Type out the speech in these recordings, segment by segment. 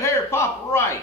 this here Papa Ray.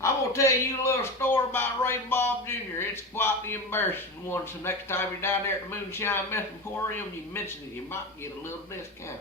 I'm gonna tell you a little story about Ray Bob Jr. It's quite the embarrassing one, so next time you're down there at the Moonshine Meth Emporium, you mention it, you might get a little discount.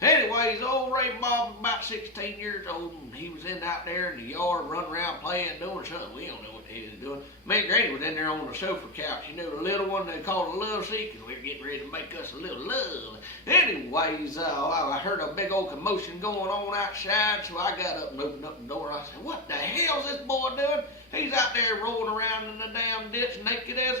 Anyways, old Ray Bob was about 16 years old, and he was out there in the yard, running around playing, doing something. We don't know what he was doing. Me and Granny was in there on the sofa couch. You know, the little one they called a love seat, because we were getting ready to make us a little love. Anyways, I heard a big old commotion going on outside, so I got up and opened up the door. I said, what the hell's this boy doing? He's out there rolling around in the damn ditch naked as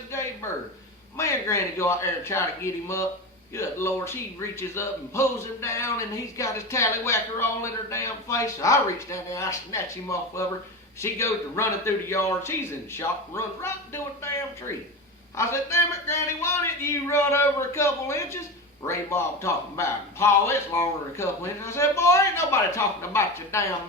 a jaybird. Me and Granny go out there and try to get him up. Good Lord, she reaches up and pulls him down, and he's got his tallywhacker all in her damn face. So I reach down there, I snatch him off of her. She goes to running through the yard. She's in shock, runs right into a damn tree. I said, damn it, Granny, why didn't you run over a couple inches? Ray Bob talking about, Paul, it's longer than a couple inches. I said, boy, ain't nobody talking about your damn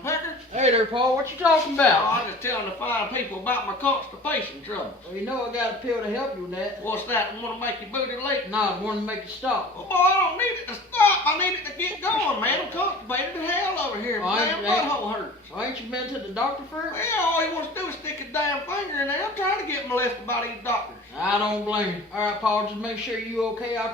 pecker. Hey there, Paul, what you talking Oh, about? I'm just telling the fine people about my constipation trouble. Well, you know I got a pill to help you with that. What's that, want to make your booty leak? No, I want to make it stop. Well, boy, I don't need it to stop. I need it to get going, man. I'm constipated as hell over here. My damn butthole hurts. So ain't you been to the doctor first? Well, all he wants to do is stick his damn finger in there. I'm trying to get molested by these doctors. I don't blame you. All right, Paul, just make sure you okay. I'll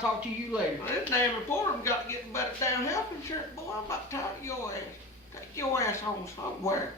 talk to you later. Well, this damn reporter got to get better damn health insurance. Boy, I'm about tired of your ass. Take your ass home somewhere.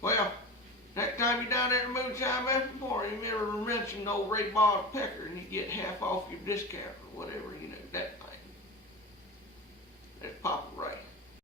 Well, next time you're down there at the Moonshine Meth Emporium, you ever mention old Ray Bob's pecker and you get half off your discount or whatever, you know.